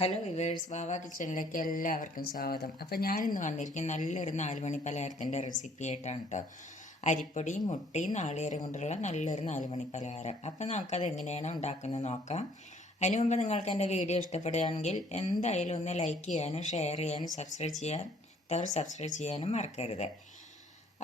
Hello viewers, വാവ കിച്ചണിലേക്ക് എല്ലാവർക്കും സ്വാഗതം. അപ്പോൾ ഞാനിന്ന് വന്നിരിക്കുന്നത് നല്ലൊരു 4 മണി പലഹാരത്തിൻ്റെ റെസിപ്പി ആയിട്ടാണ് കേട്ടോ. അരിപ്പൊടിയും മുട്ടയും നാളികേരം കൊണ്ടുള്ള നല്ലൊരു 4 മണി പലഹാരം. അപ്പോൾ നമുക്കത് എങ്ങനെയാണ് ഉണ്ടാക്കുന്നത് നോക്കാം. അതിനു മുമ്പ് നിങ്ങൾക്ക് എൻ്റെ വീഡിയോ ഇഷ്ടപ്പെടുകയാണെങ്കിൽ എന്തായാലും ഒന്ന് ലൈക്ക് ചെയ്യാനും ഷെയർ ചെയ്യാനും സബ്സ്ക്രൈബ് ചെയ്യാനും മറക്കരുത്.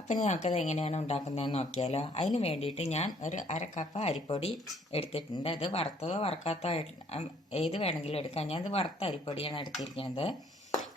അപ്പം നമുക്കത് എങ്ങനെയാണ് ഉണ്ടാക്കുന്നതെന്ന് നോക്കിയാലോ. അതിന് വേണ്ടിയിട്ട് ഞാൻ ഒരു 1/2 കപ്പ് അരിപ്പൊടി എടുത്തിട്ടുണ്ട്. അത് വറുത്തതോ വറുക്കാത്തോ ഏത് വേണമെങ്കിലും എടുക്കാം. ഞാനത് വറുത്ത അരിപ്പൊടിയാണ് എടുത്തിരിക്കുന്നത്.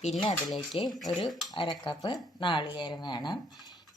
പിന്നെ അതിലേക്ക് ഒരു 1/2 കപ്പ് നാളികേരം വേണം.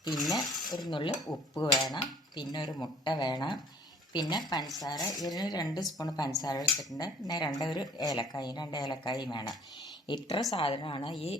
പിന്നെ ഒരു നുള്ളു ഉപ്പ് വേണം. പിന്നെ ഒരു മുട്ട വേണം. പിന്നെ പഞ്ചസാര, ഇതിന് 2 സ്പൂൺ പഞ്ചസാര എടുത്തിട്ടുണ്ട്. പിന്നെ 2 ഏലക്കായും വേണം. ഇത്ര സാധനമാണ് ഈ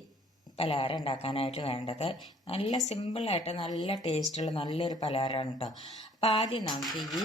പലഹാരം ഉണ്ടാക്കാനായിട്ട് വേണ്ടത്. നല്ല സിമ്പിളായിട്ട് നല്ല ടേസ്റ്റുള്ള നല്ലൊരു പലഹാരമാണ് കേട്ടോ. അപ്പോൾ ആദ്യം നമുക്ക് ഈ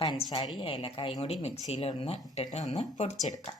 പഞ്ചസാരയും ഏലക്കായും കൂടി മിക്സിയിലൊന്ന് ഇട്ടിട്ട് ഒന്ന് പൊടിച്ചെടുക്കാം.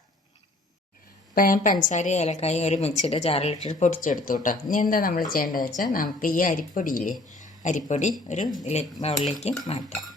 അപ്പോൾ ഞാൻ പഞ്ചസാരയും ഏലക്കായും ഒരു മിക്സിയുടെ ജാറിലിട്ടിട്ട് പൊടിച്ചെടുത്തു കേട്ടോ. ഇനി എന്താ നമ്മൾ ചെയ്യേണ്ടതെന്ന് വെച്ചാൽ നമുക്ക് ഈ അരിപ്പൊടി ഒരു ബൗളിലേക്ക് മാറ്റാം.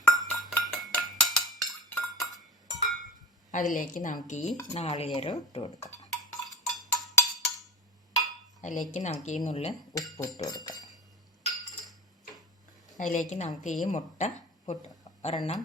അതിലേക്ക് നമുക്ക് ഈ നാളികേരം ഇട്ട് കൊടുക്കാം. അതിലേക്ക് നമുക്ക് ഈ നുള്ള് ഉപ്പ് ഇട്ട് കൊടുക്കാം. അതിലേക്ക് നമുക്ക് ഈ മുട്ട ഒരെണ്ണം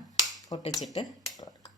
പൊട്ടിച്ചിട്ട് ഇട്ട് കൊടുക്കാം.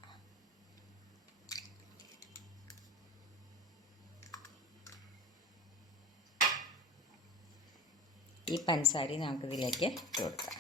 ഈ പഞ്ചസാര നമുക്കിതിലേക്ക് ഇട്ട് കൊടുക്കാം.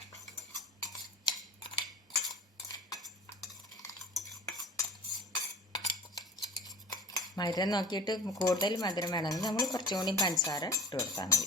മധുരം നോക്കിയിട്ട് കൂടുതൽ മധുരം വേണമെങ്കിൽ നമ്മൾ കുറച്ചും കൂടി പഞ്ചസാര ഇട്ട് കൊടുത്താൽ മതി.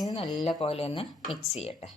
ഇത് നല്ല പോലെ ഒന്ന് മിക്സ് ചെയ്യട്ടെ.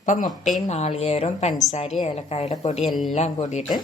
അപ്പം മുട്ടയും നാളികേരവും പഞ്ചസാരയും ഏലക്കായുടെ പൊടി എല്ലാം കൂടിയിട്ട്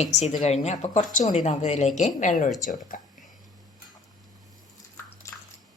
മിക്സ് ചെയ്ത് കഴിഞ്ഞ് അപ്പോൾ കുറച്ചും കൂടി നമുക്ക് ഇതിലേക്ക് വെള്ളം ഒഴിച്ച് കൊടുക്കാം.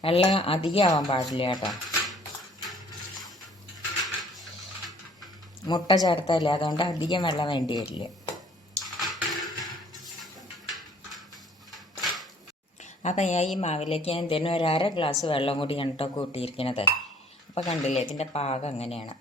വെള്ളം അധികം ആവാൻ പാടില്ല കേട്ടോ. മുട്ട ചേർത്തല്ലേ, അതുകൊണ്ട് അധികം വെള്ളം വേണ്ടി വരില്ല. അപ്പം ഞാൻ ഈ മാവിലേക്ക് ഞാൻ ഇതിന് ഒരു 1/2 ഗ്ലാസ് വെള്ളം കൂടി കേട്ടോ കൂട്ടിയിരിക്കണത്. അപ്പോൾ കണ്ടില്ലേ ഇതിൻ്റെ പാകം അങ്ങനെയാണ്.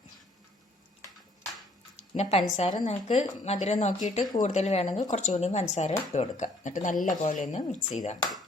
പിന്നെ പഞ്ചസാര നിങ്ങൾക്ക് മധുരം നോക്കിയിട്ട് കൂടുതൽ വേണമെങ്കിൽ കുറച്ചുകൂടി പഞ്ചസാര ഇട്ട് കൊടുക്കുക. എന്നിട്ട് നല്ല പോലെ ഒന്ന് മിക്സ് ചെയ്താൽ മതി.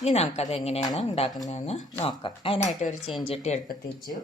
ഇനി നമുക്കത് എങ്ങനെയാണ് ഉണ്ടാക്കുന്നതെന്ന് നോക്കാം. അതിനായിട്ട് ഒരു ചീനച്ചട്ടി അടുപ്പത്ത് വെച്ചു.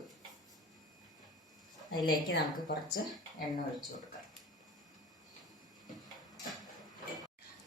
അതിലേക്ക് നമുക്ക് കുറച്ച് എണ്ണ ഒഴിച്ചു കൊടുക്കാം.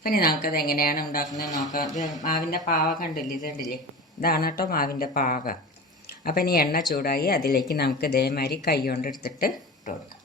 പിന്നെ നമുക്കത് എങ്ങനെയാണ് ഉണ്ടാക്കുന്നത് നോക്കാം. ഇത് മാവിൻ്റെ പാവ കണ്ടില്ലേ, ഇതാണ് കേട്ടോ മാവിൻ്റെ പാക. അപ്പം ഇനി എണ്ണ ചൂടായി അതിലേക്ക് നമുക്ക് ഇതേമാതിരി കൈ കൊണ്ട് എടുത്തിട്ട് ഇട്ട് കൊടുക്കാം.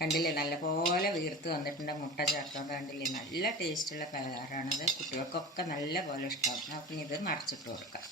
കണ്ടില്ലേ നല്ലപോലെ വീർത്ത് വന്നിട്ടുണ്ട്. മുട്ട ചേർത്തോണ്ട് കണ്ടില്ലേ നല്ല ടേസ്റ്റുള്ള പലഹാരമാണത്. കുട്ടികൾക്കൊക്കെ നല്ല പോലെ ഇഷ്ടമാവും. നമുക്ക് ഇത് മറിച്ചിട്ട് കൊടുക്കാം.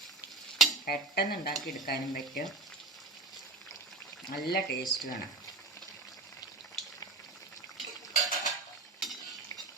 പെട്ടെന്ന് ഉണ്ടാക്കിയെടുക്കാനും പറ്റും. നല്ല ടേസ്റ്റുമാണ്.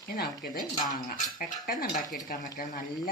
ഇനി നമുക്കിത് വാങ്ങാം. പെട്ടെന്ന് ഉണ്ടാക്കിയെടുക്കാൻ പറ്റുന്ന നല്ല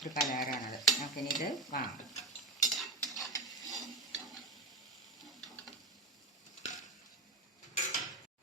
ഒരു പലഹാരമാണത്. നമുക്കിനി ഇത് വാങ്ങാം.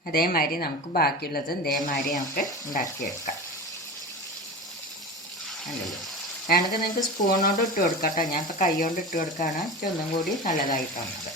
അതേമാതിരി നമുക്ക് ബാക്കിയുള്ളത് ഇതേമാതിരി നമുക്ക് ഉണ്ടാക്കിയെടുക്കാം. അല്ലല്ലോ വേണമെങ്കിൽ നിങ്ങൾക്ക് സ്പൂണോട് ഇട്ട് കൊടുക്കാം കേട്ടോ. ഞാൻ ഇപ്പോൾ കൈ കൊണ്ട് ഇട്ട് കൊടുക്കുകയാണ്. ഒന്നും കൂടി നല്ലതായി തോന്നുന്നത്.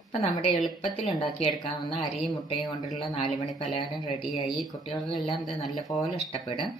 അപ്പം നമ്മുടെ എളുപ്പത്തിൽ ഉണ്ടാക്കിയെടുക്കാവുന്ന അരിയും മുട്ടയും കൊണ്ടുള്ള 4 മണി പലഹാരം റെഡിയായി. കുട്ടികൾക്കെല്ലാം ഇത് നല്ലപോലെ ഇഷ്ടപ്പെടും.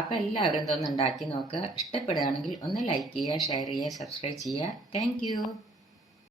അപ്പോൾ എല്ലാവരും ഇതൊന്ന് ഉണ്ടാക്കി നോക്കുക. ഇഷ്ടപ്പെടുകയാണെങ്കിൽ ഒന്ന് ലൈക്ക് ചെയ്യുക, ഷെയർ ചെയ്യുക, സബ്സ്ക്രൈബ് ചെയ്യുക. താങ്ക്